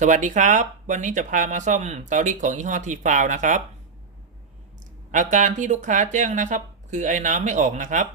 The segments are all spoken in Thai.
สวัสดีครับวันนี้จะพามาซ่อมเตารีดของยี่ห้อทีฟาวนะครับอาการที่ลูกค้าแจ้งนะครับคือไอ้น้ำไม่ออกนะครับ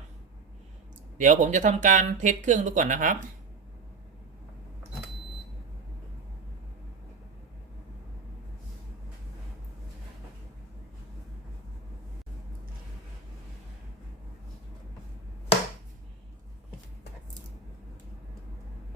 เดี๋ยวผมจะทำการเทสเครื่องดูก่อนนะครับ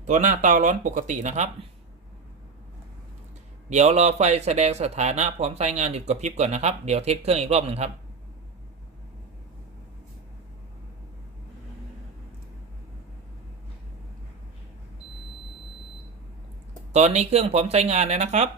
ตัวหน้าเตาร้อนปกตินะครับเดี๋ยวรอไฟแสดงสถานะพร้อมใช้งานหยุดกระพริบก่อนนะครับเดี๋ยวเทสเครื่องอีกรอบหนึ่งครับตอนนี้เครื่องพร้อมใช้งานแล้วนะครับ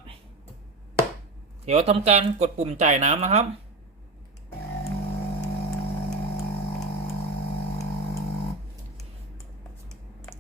เดี๋ยวทำการกดปุ่มจ่ายน้ำนะครับ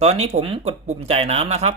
ตอนนี้ผมกดปุ่มจ่ายน้ำนะครับ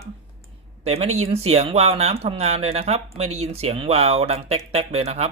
แต่ไม่ได้ยินเสียงวาล์วน้ำทำงานเลยนะครับไม่ได้ยินเสียงวาล์วดังแต๊กๆเลยนะครับ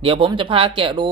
เดี๋ยวผมจะพาแกะดู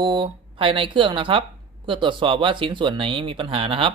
ภายในเครื่องนะครับเพื่อตรวจสอบว่าชิ้นส่วนไหนมีปัญหานะครับ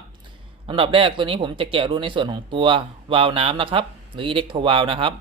อันดับแรกตัวนี้ผมจะแกะดูในส่วนของตัววาล์วน้ำนะครับหรืออิเล็กโทรวาล์วนะครับ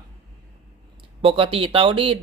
ปกติเตารีด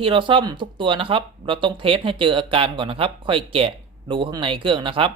ที่เราซ่อมทุกตัวนะครับเราต้องเทสให้เจออาการก่อนนะครับค่อยแกะดูข้างในเครื่องนะครับ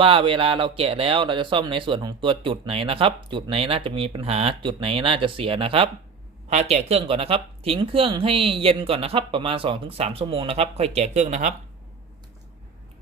ว่าเวลาเราแกะแล้วเราจะซ่อมในส่วนของตัวจุดไหนนะครับจุดไหนน่าจะมีปัญหาจุดไหนน่าจะเสียนะครับพาแกะเครื่องก่อนนะครับทิ้งเครื่องให้เย็นก่อนนะครับประมาณ 2-3 ชั่วโมงนะครับค่อยแกะเครื่องนะครับ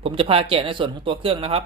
ผมจะพาแกะในส่วนของตัวเครื่องนะครับ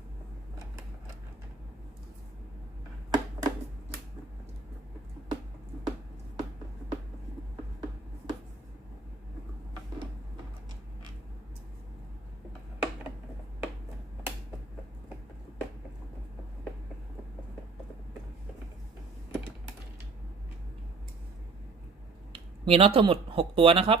มีน็อตทั้งหมด6ตัวนะครับ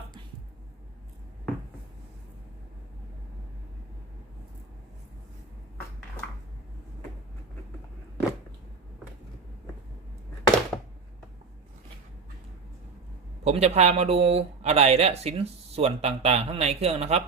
ผมจะพามาดูอะไรและชิ้นส่วนต่างๆข้างในเครื่องนะครับ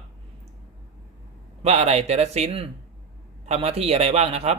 ว่าอะไรแต่ละชิ้นทำหน้าที่อะไรบ้างนะครับ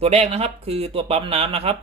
ตัวแรกนะครับคือตัวปั๊มน้ำนะครับ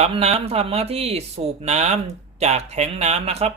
ปั๊มน้ำทำหน้าที่สูบน้ำจากแทงน้ำนะครับ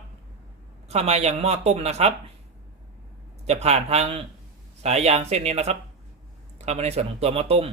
เข้ามายังหม้อต้มนะครับจะผ่านทางสายยางเส้นนี้นะครับเข้ามาในส่วนของตัวหม้อต้ม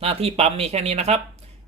หน้าที่ปั๊มมีแค่นี้นะครับ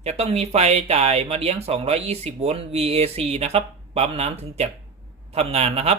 จะต้องมีไฟจ่ายมาเลี้ยง220โวลต์ VAC นะครับปั๊มน้ำถึงจะทำงานนะครับ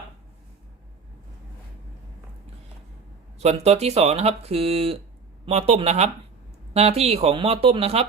ส่วนตัวที่2นะครับคือหม้อต้มนะครับหน้าที่ของหม้อต้มนะครับ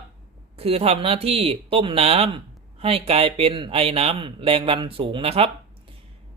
คือทำหน้าที่ต้มน้ำให้กลายเป็นไอน้ำแรงดันสูงนะครับ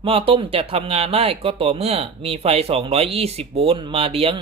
หม้อต้มจะทำงานได้ก็ต่อเมื่อมีไฟ220โวลต์มาเลี้ยง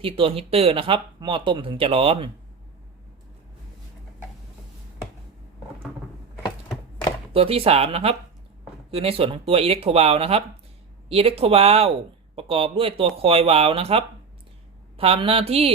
ที่ตัวฮีตเตอร์นะครับหม้อต้มถึงจะร้อนตัวที่3นะครับคือในส่วนของตัวอิเล็กโทรวาล์วนะครับอิเล็กโทรวาล์วประกอบด้วยตัวคอยวาล์วนะครับทำหน้าที่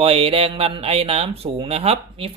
ปล่อยแรงดันไอน้ำสูงนะครับมีไฟ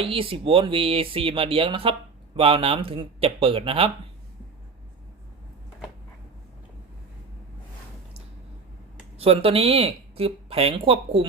220โวลต์ VAC มาเลี้ยงนะครับวาล์วน้ำถึงจะเปิดนะครับส่วนตัวนี้คือแผงควบคุม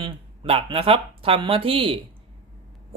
ดักนะครับทำหน้าที่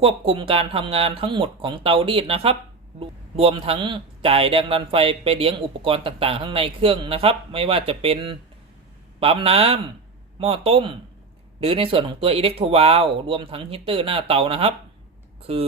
ควบคุมการทำงานทั้งหมดของเตารีดนะครับรวมทั้งจ่ายแรงดันไฟไปเลี้ยงอุปกรณ์ต่างๆข้างในเครื่องนะครับไม่ว่าจะเป็นปั๊มน้ำหม้อต้มหรือในส่วนของตัวอิเล็กโทรวาล์วรวมทั้งฮีตเตอร์หน้าเตานะครับคือ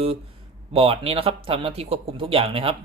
บอร์ดนี้นะครับทำหน้าที่ควบคุมทุกอย่างเลยครับ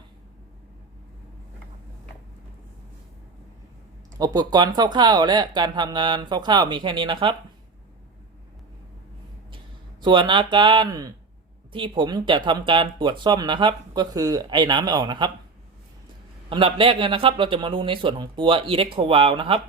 อุปกรณ์คร่าวๆและการทำงานคร่าวๆมีแค่นี้นะครับส่วนอาการ ที่ผมจะทำการตรวจซ่อมนะครับ ก็คือไอ้น้ำไม่ออกนะครับอันดับแรกเลยนะครับ เราจะมาดูในส่วนของตัวอิเล็กโทรวาล์วนะครับ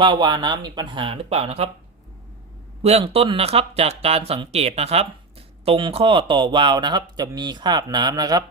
ว่าวาล์วน้ำมีปัญหาหรือเปล่านะครับเบื้องต้นนะครับจากการสังเกตนะครับ ตรงข้อต่อวาล์วนะครับ จะมีคราบน้ำนะครับ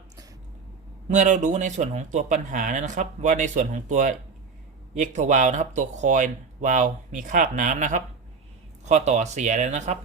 เมื่อเราดูในส่วนของตัวปัญหานะครับ ว่าในส่วนของตัวอิเล็กโทรวาล์วนะครับ ตัวคอยวาล์วมีคราบน้ำนะครับ ข้อต่อเสียแล้วนะครับ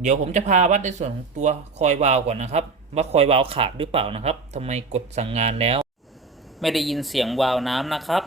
เดี๋ยวผมจะพาวัดในส่วนของตัวคอยวาล์วก่อนนะครับ ว่าคอยวาล์วขาดหรือเปล่านะครับทำไมกดสั่งงานแล้วไม่ได้ยินเสียงวาล์วน้ำนะครับ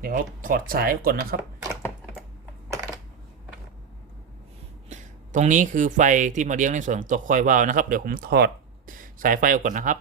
เดี๋ยวถอดสายก่อนนะครับตรงนี้คือไฟที่มาเลี้ยงในส่วนของตัวคอยวาล์วนะครับเดี๋ยวผมถอดสายไฟออกก่อนนะครับ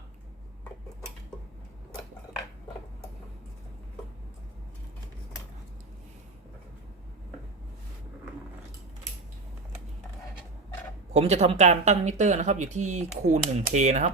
ผมจะทำการตั้งมิเตอร์นะครับอยู่ที่คูณ 1K นะครับ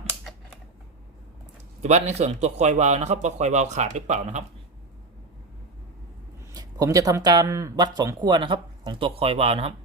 จะวัดในส่วนตัวคอยวาล์วนะครับว่าคอยวาล์วขาดหรือเปล่านะครับผมจะทำการวัด2 ขั้วนะครับของตัวคอยวาล์วนะครับ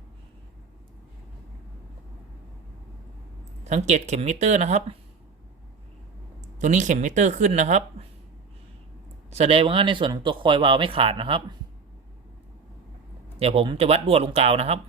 สังเกตเข็มมิเตอร์นะครับตัวนี้เข็มมิเตอร์ขึ้นนะครับแสดงว่าในส่วนของตัวคอยวาล์วไม่ขาดนะครับเดี๋ยวผมจะวัดรั่วลงกาวนะครับ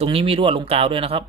ตรงนี้มีรั่วลงกาวด้วยนะครับ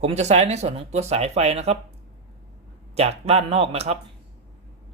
ผมจะใช้ในส่วนของตัวสายไฟนะครับจากด้านนอกนะครับ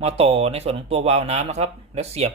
มาต่อในส่วนของตัววาล์วน้ำนะครับแล้วเสียบ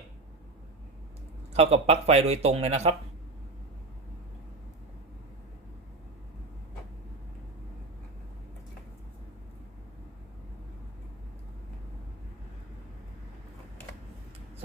เข้ากับปลั๊กไฟโดยตรงเลยนะครับ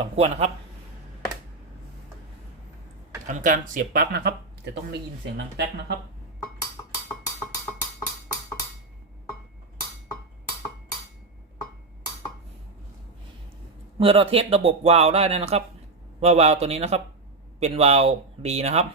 2 ขั้วนะครับทำการเสียบปลั๊กนะครับจะต้องได้ยินเสียงดังแต๊กนะครับเมื่อเราเทสระบบวาล์วได้นะครับว่าวาล์วตัวนี้นะครับเป็นวาล์วดีนะครับ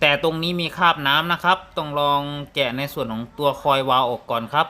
แต่ตรงนี้มีคราบน้ำนะครับต้องลองแกะในส่วนของตัวคอยวาล์วออกก่อนครับ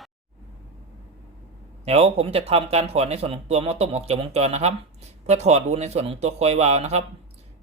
เดี๋ยวผมจะทำการถอดในส่วนของตัวหม้อต้มออกจากวงจรนะครับเพื่อถอดดูในส่วนของตัวคอยวาล์วนะครับ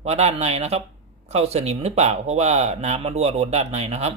ว่าด้านในนะครับเข้าสนิมหรือเปล่าเพราะว่าน้ำมันรั่วโดนด้านในนะครับ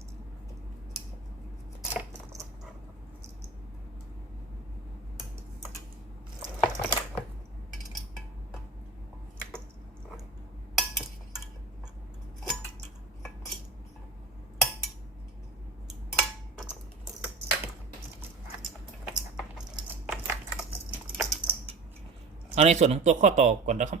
เอาในส่วนของตัวข้อต่อก่อนนะครับ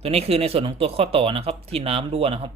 ตัวนี้คือในส่วนของตัวข้อต่อนะครับที่น้ำรั่วนะครับ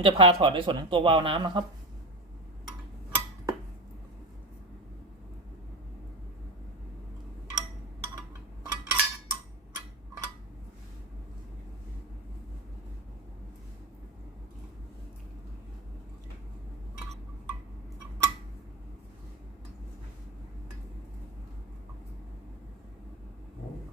ผมจะพาถอดในส่วนของตัววาล์วน้ำนะครับ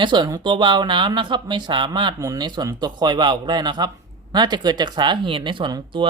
ในส่วนของตัววาล์วน้ำนะครับไม่สามารถหมุนในส่วนของตัวคอยวาล์วได้นะครับน่าจะเกิดจากสาเหตุในส่วนของตัว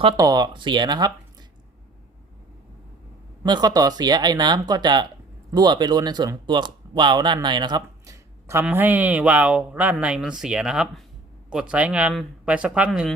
ข้อต่อเสียนะครับเมื่อข้อต่อเสียไอ้น้ำก็จะรั่วไปลงในส่วนของตัววาล์วด้านในนะครับทำให้วาล์วด้านในมันเสียนะครับ กดสายงานไปสักพักหนึ่ง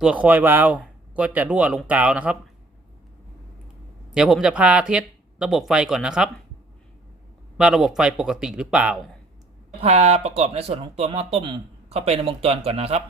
ตัวคอยวาล์วก็จะรั่วลงกาวนะครับเดี๋ยวผมจะพาเทสระบบไฟก่อนนะครับว่าระบบไฟปกติหรือเปล่าพาประกอบในส่วนของตัวหม้อต้มเข้าไปในวงจรก่อนนะครับ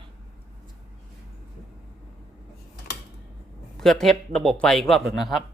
เพื่อเทสระบบไฟอีกรอบหนึ่งนะครับ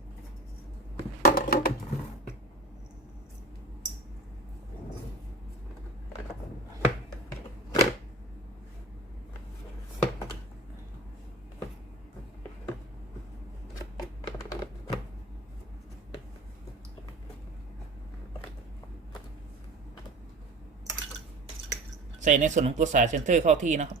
ใส่ในส่วนของตัวสายเซนเตอร์เข้าที่นะครับ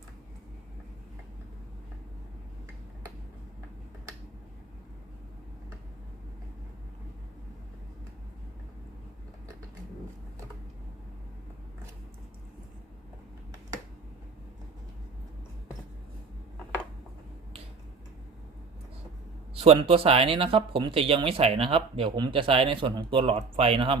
ส่วนตัวสายนี้นะครับผมจะยังไม่ใส่นะครับเดี๋ยวผมจะใช้ในส่วนของตัวหลอดไฟนะครับ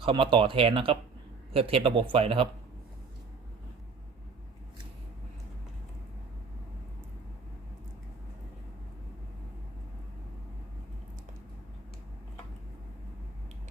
เข้ามาต่อแทนนะครับเพื่อเทสระบบไฟนะครับ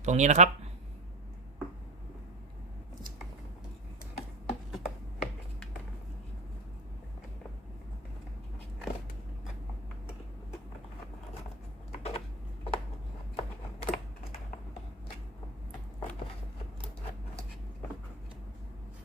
ตรงนี้นะครับ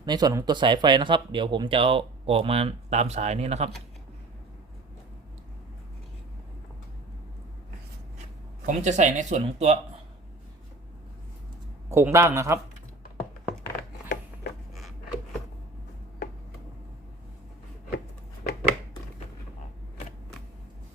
ในส่วนของตัวสายไฟนะครับเดี๋ยวผมจะเอาออกมาตามสายนี้นะครับผมจะใส่ในส่วนของตัวโครงร่างนะครับ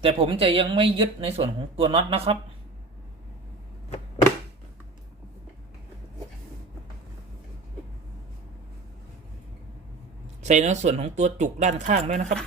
แต่ผมจะยังไม่ยึดในส่วนของตัวน็อตนะครับใส่ในส่วนของตัวจุกด้านข้างด้วยนะครับ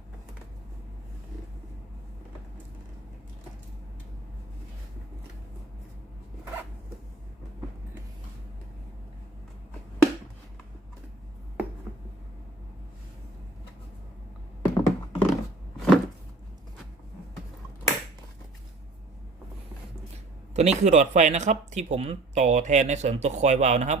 ตัวนี้คือหลอดไฟนะครับที่ผมต่อแทนในส่วนตัวคอยวาล์วนะครับ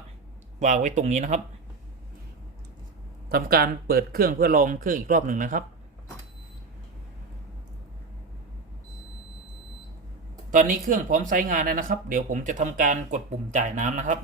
วางไว้ตรงนี้นะครับทำการเปิดเครื่องเพื่อลองเครื่องอีกรอบหนึ่งนะครับตอนนี้เครื่องพร้อมใช้งานแล้วนะครับเดี๋ยวผมจะทำการกดปุ่มจ่ายน้ำนะครับ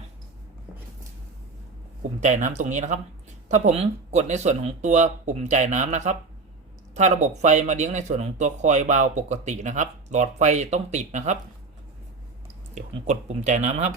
ปุ่มจ่ายน้ำตรงนี้นะครับถ้าผมกดในส่วนของตัวปุ่มจ่ายน้ำนะครับถ้าระบบไฟมาเลี้ยงในส่วนของตัวคอยวาล์วปกตินะครับหลอดไฟต้องติดนะครับเดี๋ยวผมกดปุ่มจ่ายน้ำนะครับ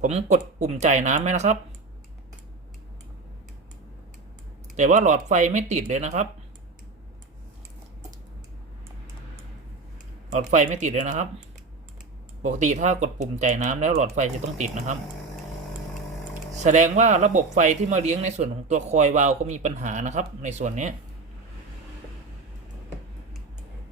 ผมกดปุ่มจ่ายน้ำไหมนะครับแต่ว่าหลอดไฟไม่ติดเลยนะครับหลอดไฟไม่ติดเลยนะครับปกติถ้ากดปุ่มจ่ายน้ำแล้วหลอดไฟจะต้องติดนะครับแสดงว่าระบบไฟที่มาเลี้ยงในส่วนของตัวคอยวาล์วก็มีปัญหานะครับในส่วนนี้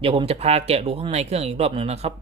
เดี๋ยวผมจะพาแกะดูข้างในเครื่องอีกรอบหนึ่งนะครับ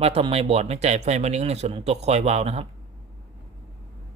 ว่าทำไมบอร์ดไม่จ่ายไฟมาเลี้ยงในส่วนของตัวคอยวาล์วนะครับ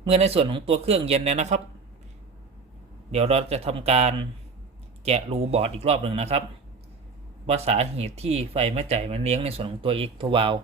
เมื่อในส่วนของตัวเครื่องเย็นแล้วนะครับ เดี๋ยวเราจะทำการแกะรูบอร์ดอีกรอบหนึ่งนะครับว่าสาเหตุที่ไฟไม่จ่ายมันเลี้ยงในส่วนของตัวอิเล็กโทรวาล์ว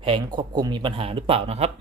แผงควบคุมมีปัญหาหรือเปล่านะครับ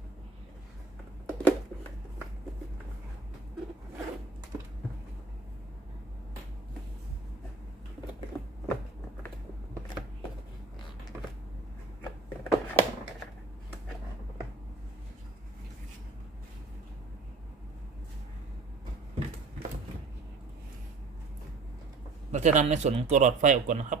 เราจะนำในส่วนของตัวหลอดไฟออกก่อนนะครับ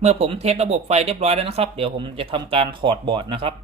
เมื่อผมเทสระบบไฟเรียบร้อยแล้วนะครับเดี๋ยวผมจะทำการถอดบอร์ดนะครับ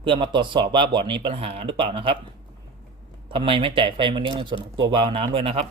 เพื่อมาตรวจสอบว่าบอร์ดนี้ปัญหาหรือเปล่านะครับทำไมไม่จ่ายไฟมาเลี้ยงในส่วนของตัววาล์วน้ำด้วยนะครับ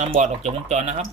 นำบอร์ดออกจากวงจรนะครับ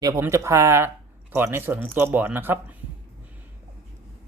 เดี๋ยวผมจะพาถอดในส่วนของตัวบอร์ดนะครับ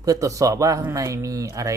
เพื่อตรวจสอบว่าข้างในมีอะไร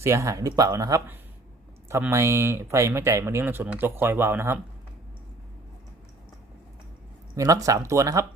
เสียหายหรือเปล่านะครับทำไมไฟไม่จ่ายมาเลี้ยงในส่วนของตัวคอยวาล์วนะครับมีน็อต3 ตัวนะครับ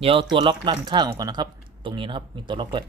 เดี๋ยวตัวล็อกด้านข้างออกก่อนนะครับตรงนี้นะครับมีตัวล็อกด้วย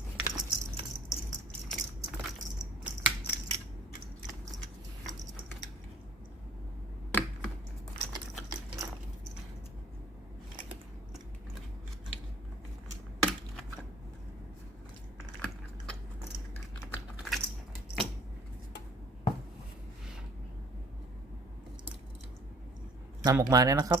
นำออกมาเนี่ยนะครับ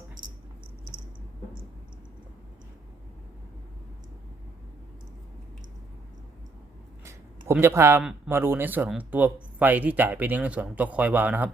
ผมจะพามาดูในส่วนของตัวไฟที่จ่ายไปเลี้ยงในส่วนของตัวคอยวาล์วนะครับ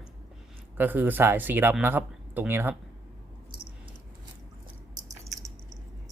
ก็คือสายสีดำนะครับตรงนี้นะครับ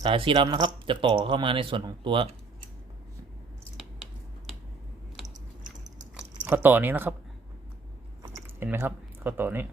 สายสีดำนะครับจะต่อเข้ามาในส่วนของตัวข้อต่อนี้นะครับเห็นไหมครับข้อต่อนี้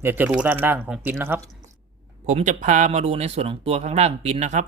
เดี๋ยวจะดูด้านล่างของปิ้นนะครับผมจะพามาดูในส่วนของตัวข้างล่างปิ้นนะครับ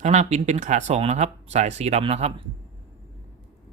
ข้างล่างปิ้นเป็นขา2นะครับสายสีดำนะครับ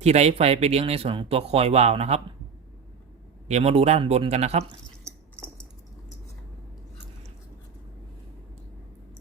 ที่ไร้ไฟไปเลี้ยงในส่วนของตัวคอยวาล์วนะครับเดี๋ยวมาดูด้านบนกันนะครับ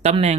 ตำแหน่ง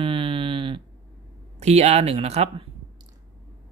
TR1 นะครับ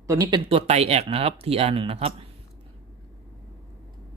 ตัวนี้เป็นตัวไตแอกนะครับ TR1 นะครับ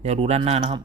เดี๋ยวดูด้านหน้านะครับ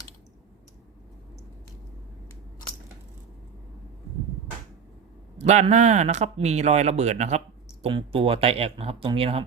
ด้านหน้านะครับมีรอยระเบิดนะครับตรงตัวไตแอกนะครับตรงนี้นะครับ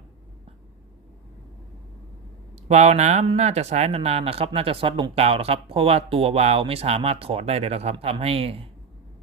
วาล์วน้ำน่าจะใช้นานๆนะครับน่าจะซอดลงกาวนะครับเพราะว่าตัววาล์วไม่สามารถถอดได้เลยนะครับทำให้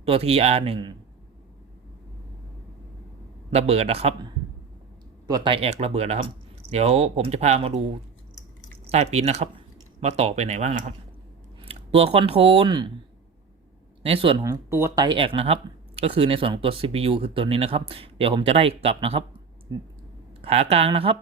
ตัว TR1 ระเบิดนะครับตัวไตแอกระเบิดนะครับ เดี๋ยวผมจะพามาดูใต้ปิ้นนะครับว่าต่อไปไหนบ้างนะครับตัวคอนโทรลในส่วนของตัวไตแอกนะครับก็คือในส่วนของตัว CPU คือตัวนี้นะครับเดี๋ยวผมจะได้กลับนะครับขากลางนะครับ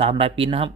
ตามลายปิ้นนะครับ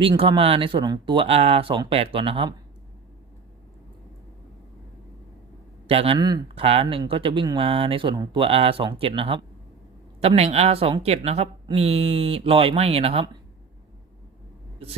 วิ่งเข้ามาในส่วนของตัว R28 ก่อนนะครับ จากนั้นขาหนึ่งก็จะวิ่งมาในส่วนของตัว R27 นะครับตำแหน่ง R27 นะครับมีรอยไหม้นะครับ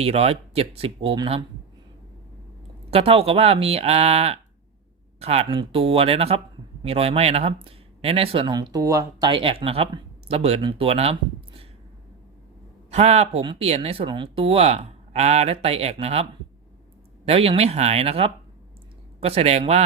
470 โอห์มนะครับก็เท่ากับว่ามี R ขาด1ตัวเลยนะครับมีรอยไหม้นะครับและในส่วนของตัวไตแอกนะครับระเบิด1ตัวนะครับถ้าผมเปลี่ยนในส่วนของตัว R และไตแอกนะครับแล้วยังไม่หายนะครับก็แสดงว่า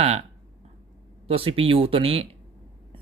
ตัว CPU ตัวนี้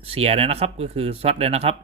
เสียเลยนะครับก็คือช็อตเลยนะครับ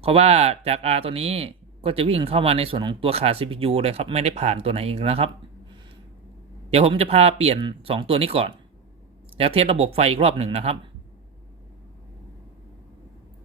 เพราะว่าจาก R ตัวนี้ก็จะวิ่งเข้ามาในส่วนของตัวขา CPU เลยครับไม่ได้ผ่านตัวไหนอีกนะครับเดี๋ยวผมจะพาเปลี่ยน2ตัวนี้ก่อนแล้วเทสระบบไฟอีกรอบหนึ่งนะครับ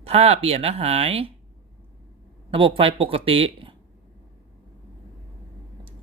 ถ้าเปลี่ยนแล้วหายระบบไฟปกติ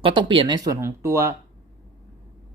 ก็ต้องเปลี่ยนในส่วนของตัว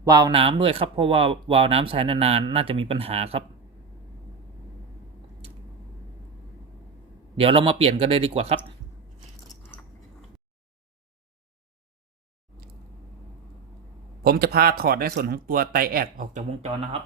วาล์วน้ำด้วยครับเพราะว่าวาล์วน้ำใช้นานๆน่าจะมีปัญหาครับเดี๋ยวเรามาเปลี่ยนกันเลยดีกว่าครับผมจะพาถอดในส่วนของตัวไตแอกออกจากวงจรนะครับ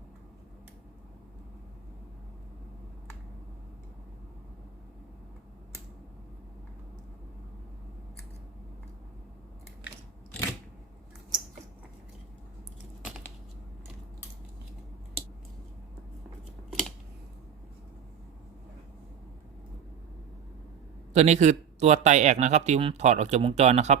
ตัวนี้คือตัวไตแอกนะครับที่ผมถอดออกจากวงจรนะครับ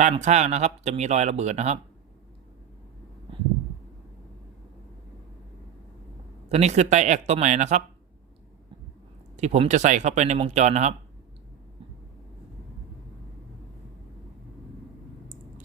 ด้านข้างนะครับจะมีรอยระเบิดนะครับตัวนี้คือไตแอกตัวใหม่นะครับที่ผมจะใส่เข้าไปในวงจรนะครับ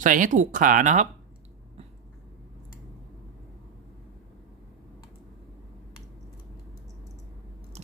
ใส่ให้ถูกขานะครับ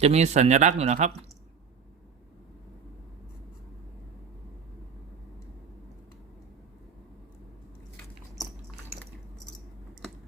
จะมีสัญลักษณ์อยู่นะครับ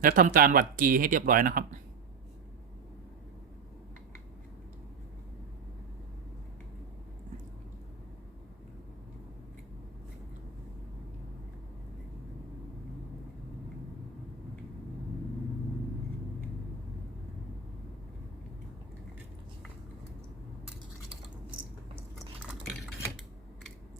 แล้วทำการวัดกีให้เรียบร้อยนะครับ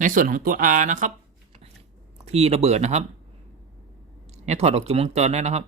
ในส่วนของตัว R นะครับที่ระเบิดนะครับให้ถอดออกจากวงจรด้วยนะครับ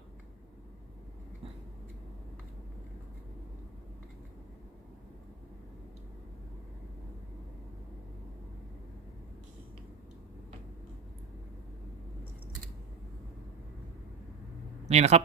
นี่นะครับ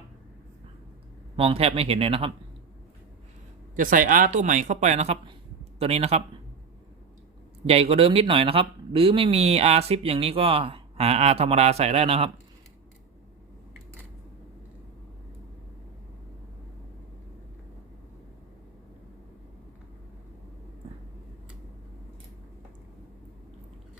มองแทบไม่เห็นเลยนะครับ จะใส่ R ตัวใหม่เข้าไปนะครับตัวนี้นะครับใหญ่กว่าเดิมนิดหน่อยนะครับหรือไม่มี R10 อย่างนี้ก็หา R ธรรมดาใส่ได้นะครับ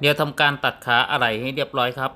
เดี๋ยวทำการตัดขาอะไหล่ให้เรียบร้อยครับ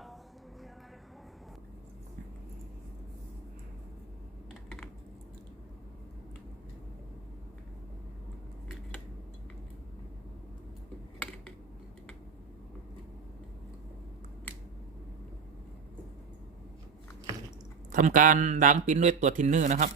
ำการล้างปิ้นด้วยตัวทินเนอร์นะครับ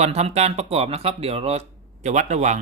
ก่อนทำการประกอบนะครับเดี๋ยวเราจะวัดระหว่าง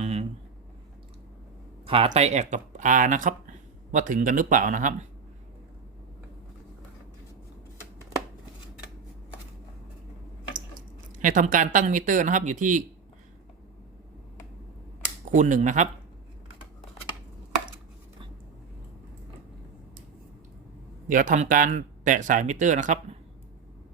ขาไตแอกกับ R นะครับว่าถึงกันหรือเปล่านะครับให้ทำการตั้งมิเตอร์นะครับอยู่ที่คูณ 1นะครับเดี๋ยวทำการแตะสายมิเตอร์นะครับ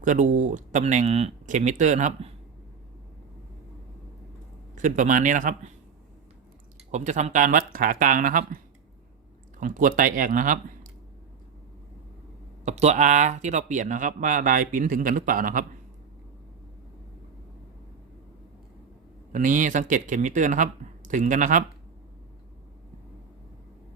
เพื่อดูตำแหน่งเข็มมิเตอร์นะครับขึ้นประมาณนี้นะครับผมจะทำการวัดขากลางนะครับของตัวไตแอกนะครับกับตัว R ที่เราเปลี่ยนนะครับว่าลายปิ้นถึงกันหรือเปล่านะครับตัวนี้สังเกตเข็มมิเตอร์นะครับถึงกันนะครับ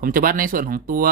ผมจะวัดในส่วนของตัว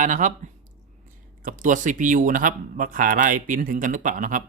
R นะครับกับตัว CPU นะครับว่าขาลายปิ้นถึงกันหรือเปล่านะครับ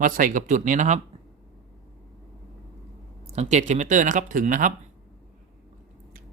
วัดใส่กับจุดนี้นะครับสังเกตเข็มมิเตอร์นะครับถึงนะครับ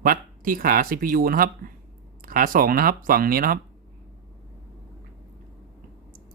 วัดที่ขา CPU นะครับขา2นะครับฝั่งนี้นะครับ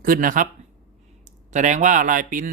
ขึ้นนะครับแสดงว่าลายปิ้น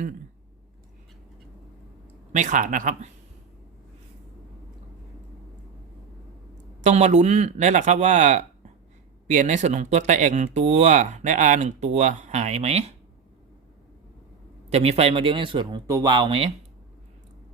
ไม่ขาดนะครับต้องมาลุ้นแล้วล่ะครับว่าเปลี่ยนในส่วนของตัวไตแอก1ตัวและ R 1ตัวหายไหมจะมีไฟมาเลี้ยงในส่วนของตัววาล์วไหม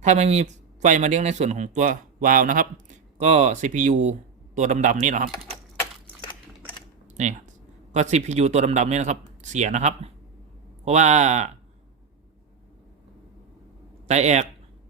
ถ้าไม่มีไฟมาเลี้ยงในส่วนของตัววาล์วนะครับก็ CPU ตัวดำๆนี่นะครับนี่ก็ CPU ตัวดำๆนี่นะครับเสียนะครับเพราะว่าไตแอก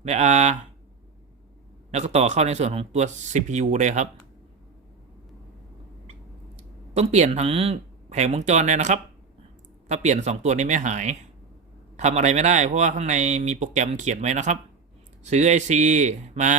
และ R แล้วก็ต่อเข้าในส่วนของตัว CPU เลยครับต้องเปลี่ยนทั้งแผงวงจรเลยนะครับถ้าเปลี่ยน2ตัวนี้ไม่หายทำอะไรไม่ได้เพราะว่าข้างในมีโปรแกรมเขียนไว้นะครับซื้อ IC มา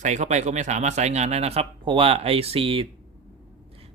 ใส่เข้าไปก็ไม่สามารถใช้งานได้นะครับเพราะว่า IC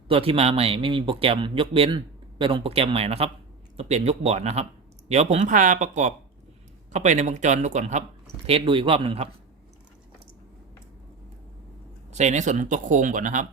ตัวที่มาใหม่ไม่มีโปรแกรมยกเว้นไปลงโปรแกรมใหม่นะครับต้องเปลี่ยนยกบอร์ดนะครับเดี๋ยวผมพาประกอบเข้าไปในวงจรดูก่อนครับเทสดูอีกรอบหนึ่งครับใส่ในส่วนของตัวโครงก่อนนะครับ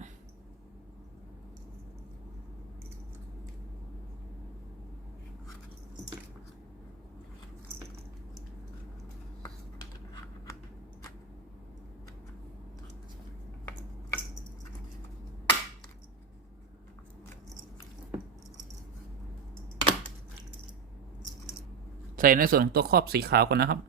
ใส่ในส่วนของตัวครอบสีขาวก่อนนะครับ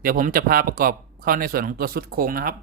เดี๋ยวผมจะพาประกอบเข้าในส่วนของตัวชุดโครงนะครับ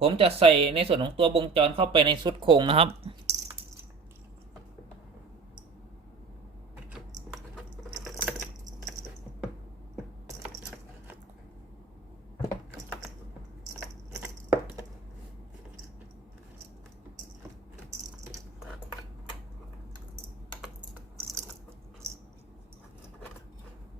ผมจะใส่ในส่วนของตัววงจรเข้าไปในชุดโครงนะครับ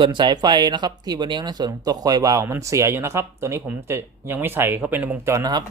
ส่วนสายไฟนะครับที่บรรเลี้ยงในส่วนของตัวคอยวาล์วมันเสียอยู่นะครับตัวนี้ผมจะยังไม่ใส่เข้าไปในวงจรนะครับ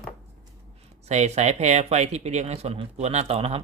ใส่สายแพรไฟที่ไปเลี้ยงในส่วนของตัวหน้าเตานะครับ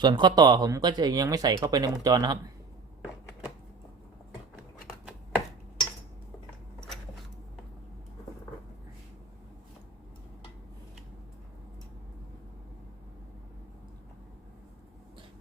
ส่วนข้อต่อผมก็จะยังไม่ใส่เข้าไปในวงจรนะครับ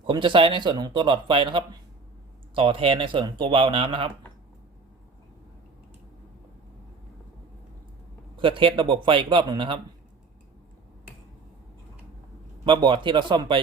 ผมจะใช้ในส่วนของตัวหลอดไฟนะครับต่อแทนในส่วนของตัววาล์วน้ำนะครับเพื่อเทสระบบไฟอีกรอบหนึ่งนะครับว่าบอร์ดที่เราซ่อมไป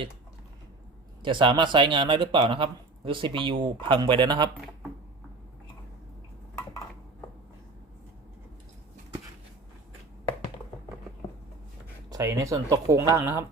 จะสามารถใช้งานได้หรือเปล่านะครับหรือ CPU พังไปแล้วนะครับใส่ในส่วนตัวโครงล่างนะครับ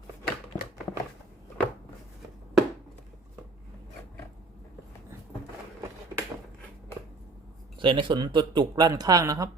ใส่ในส่วนตัวจุกด้านข้างนะครับ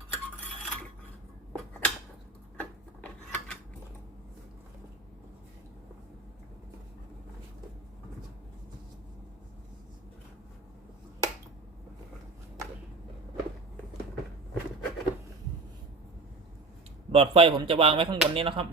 หลอดไฟผมจะวางไว้ข้างบนนี้นะครับ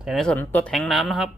ใส่ในส่วนตัวแทงน้ำนะครับ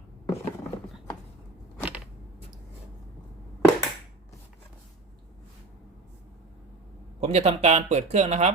ผมจะทำการเปิดเครื่องนะครับ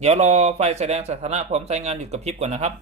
เดี๋ยวรอไฟแสดงสถานะพร้อมใช้งานอยู่กับพริบก่อนนะครับ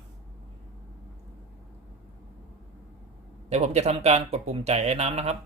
เดี๋ยวผมจะทำการกดปุ่มจ่ายไอ้น้ำนะครับ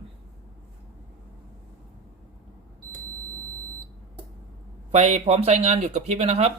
ไฟพร้อมใช้งานอยู่กับพริบนะครับ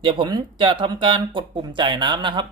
เดี๋ยวผมจะทำการกดปุ่มจ่ายน้ำนะครับ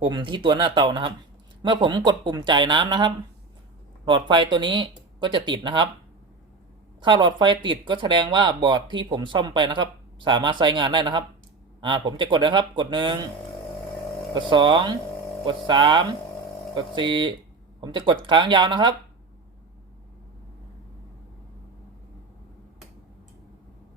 ปุ่มที่ตัวหน้าเตานะครับเมื่อผมกดปุ่มจ่ายน้ำนะครับหลอดไฟตัวนี้ก็จะติดนะครับถ้าหลอดไฟติดก็แสดงว่าบอร์ดที่ผมซ่อมไปนะครับสามารถใช้งานได้นะครับผมจะกดนะครับกด1กด2กด3กด4ผมจะกดค้างยาวนะครับ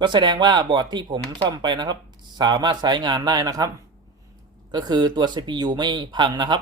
ก็แสดงว่าบอร์ดที่ผมซ่อมไปนะครับสามารถใช้งานได้นะครับก็คือตัว CPU ไม่พังนะครับ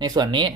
ในส่วนนี้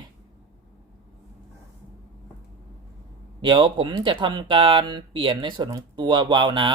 เดี๋ยวผมจะทำการเปลี่ยนในส่วนของตัววาล์วน้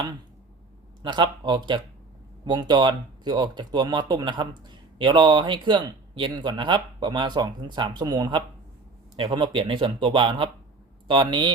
ำนะครับออกจากวงจรคือออกจากตัวหม้อต้มนะครับเดี๋ยวรอให้เครื่องเย็นก่อนนะครับประมาณ 2-3 ชั่วโมงครับเดี๋ยวเขามาเปลี่ยนในส่วนตัววาล์วนะครับตอนนี้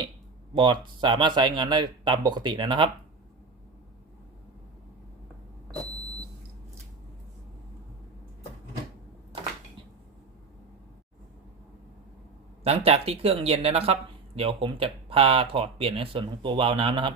บอร์ดสามารถใช้งานได้ตามปกติแล้วนะครับหลังจากที่เครื่องเย็นแล้วนะครับเดี๋ยวผมจะพาถอดเปลี่ยนในส่วนของตัววาล์วน้ำนะครับ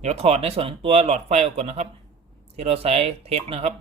เดี๋ยวถอดในส่วนของตัวหลอดไฟออกก่อนนะครับที่เราใช้เทสนะครับ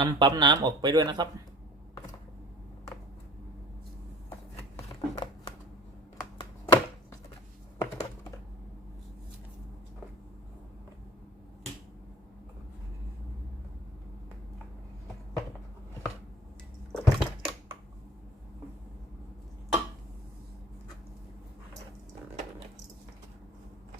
นำปั๊มน้ำออกไปด้วยนะครับ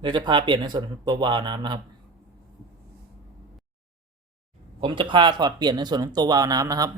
เดี๋ยวจะพาเปลี่ยนในส่วนของตัววาล์วน้ำนะครับผมจะพาถอดเปลี่ยนในส่วนของตัววาล์วน้ำนะครับ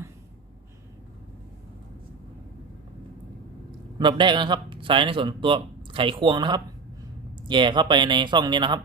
อันดับแรกนะครับใช้ในส่วนตัว ไขควงนะครับแย่เข้าไปในช่องนี้นะครับ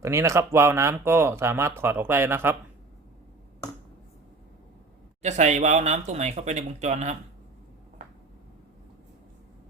ตัวนี้นะครับวาล์วน้ำก็สามารถถอดออกได้นะครับ จะใส่วาล์วน้ำตัวใหม่เข้าไปในวงจรนะครับ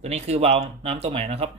ตัวนี้คือวาล์วน้ำตัวใหม่นะครับ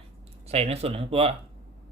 ใส่ในส่วนของตัว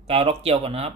กาวล็อกเกลียวก่อนนะครับ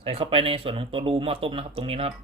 ใส่เข้าไปในส่วนของตัวรูหม้อต้มนะครับตรงนี้นะครับ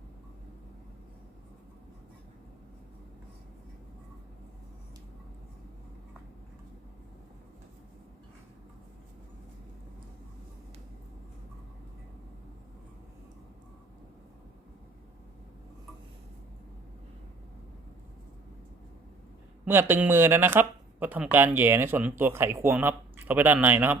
เมื่อตึงมือแล้วนะครับก็ทำการแหย่ในส่วนตัวไขควงนะครับเข้าไปด้านในนะครับ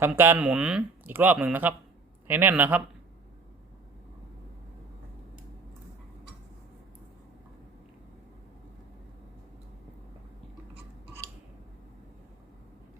ทำการหมุนอีกรอบหนึ่งนะครับให้แน่นนะครับ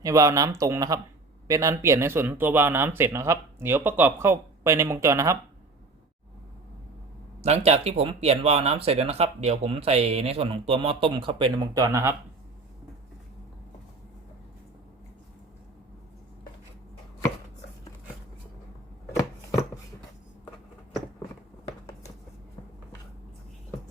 ให้วาล์วน้ำตรงนะครับเป็นอันเปลี่ยนในส่วนตัววาล์วน้ำเสร็จนะครับเดี๋ยวประกอบเข้าไปในวงจรนะครับหลังจากที่ผมเปลี่ยนวาล์วน้ำเสร็จแล้วนะครับเดี๋ยวผมใส่ในส่วนของตัวหม้อต้มเข้าไปในวงจรนะครับ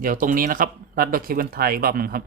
เดี๋ยวตรงนี้นะครับรัดด้วยเคเบิลไทยอีกรอบหนึ่งครับ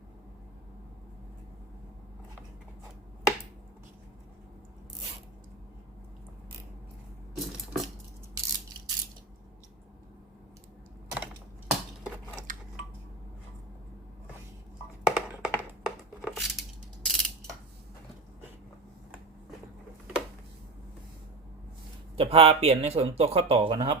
จะพาเปลี่ยนในส่วนตัวข้อต่อกันนะครับ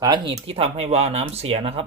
สาเหตุที่ทำให้วาล์วน้ำเสียนะครับ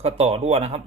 ข้อต่อรั่วนะครับ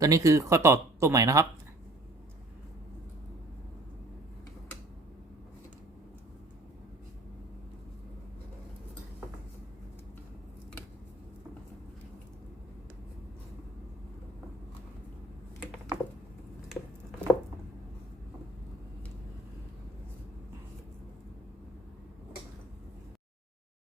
ตัวนี้คือข้อต่อตัวใหม่นะครับ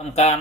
ทำการ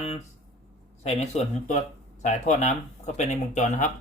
ใส่ในส่วนของตัวสายท่อน้ำเข้าไปในวงจรนะครับ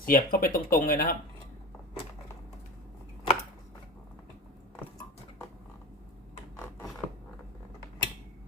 เสียบเข้าไปตรงๆเลยนะครับ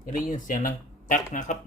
จะได้ยินเสียงดังจักนะครับ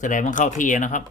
แสดงว่าเข้าที่นะครับ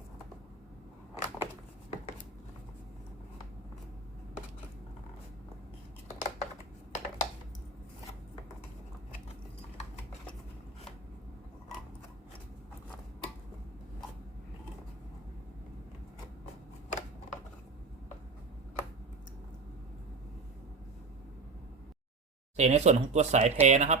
ใส่ในส่วนของตัวสายแพรนะครับ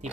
ที่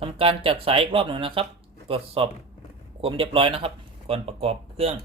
ทำการจัดสายอีกรอบหนึ่งนะครับตรวจสอบความเรียบร้อยนะครับก่อนประกอบเครื่อง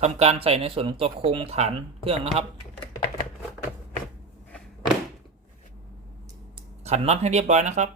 ทำการใส่ในส่วนของตัวโครงฐานเครื่องนะครับขันน็อตให้เรียบร้อยนะครับ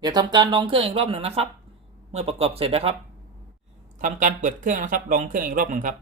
เดี๋ยวทำการลองเครื่องอีกรอบหนึ่งนะครับเมื่อประกอบเสร็จนะครับทำการเปิดเครื่องนะครับลองเครื่องอีกรอบหนึ่งครับ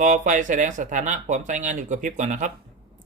รอไฟแสดงสถานะพร้อมใช้งานอยู่กระพริบก่อนนะครับ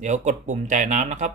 เดี๋ยวกดปุ่มจ่ายน้ำนะครับ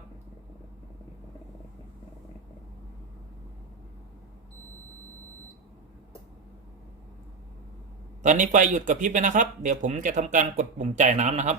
ตอนนี้ไฟหยุดกระพริบไปนะครับเดี๋ยวผมจะทำการกดปุ่มจ่ายน้ำนะครับ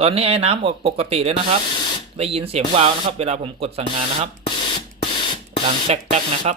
ตอนนี้ไอ้น้ำออกปกติเลยนะครับได้ยินเสียงวาล์วนะครับเวลาผมกดสั่งงานนะครับดังแจ๊กๆนะครับ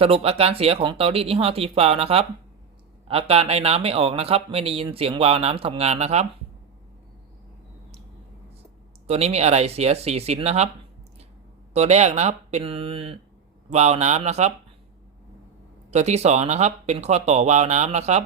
สรุปอาการเสียของเตารีดยี่ห้อทีฟาวนะครับอาการไอ้น้ำไม่ออกนะครับไม่ได้ยินเสียงวาล์วน้ำทำงานนะครับตัวนี้มีอะไรเสีย4 ชิ้นนะครับตัวแรกนะครับเป็นวาล์วน้ำนะครับตัวที่2นะครับเป็นข้อต่อวาล์วน้ำนะครับ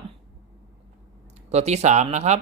ตัวที่3นะครับ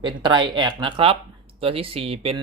เป็นไตรแอกนะครับตัวที่4เป็น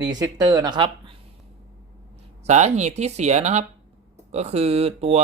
รีซิสเตอร์นะครับสาเหตุที่เสียนะครับก็คือตัว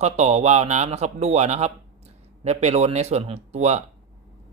ข้อต่อวาล์วน้ำนะครับรั่วนะครับและไปโดนในส่วนของตัว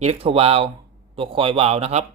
อิเล็กโทรวาล์วตัวคอยวาล์วนะครับ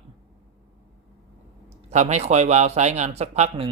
ทำให้คอยวาล์วใช้งานสักพักหนึ่ง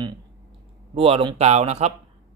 รั่วลงกาวนะครับ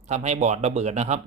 ทำให้บอร์ดระเบิดนะครับ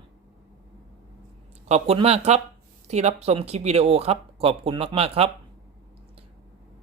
ขอบคุณมากครับที่รับชมคลิปวิดีโอครับขอบคุณมากๆครับ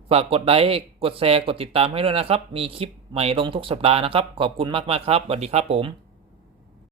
ฝากกดไลค์กดแชร์กดติดตามให้ด้วยนะครับมีคลิปใหม่ลงทุกสัปดาห์นะครับขอบคุณมากๆครับสวัสดีครับผม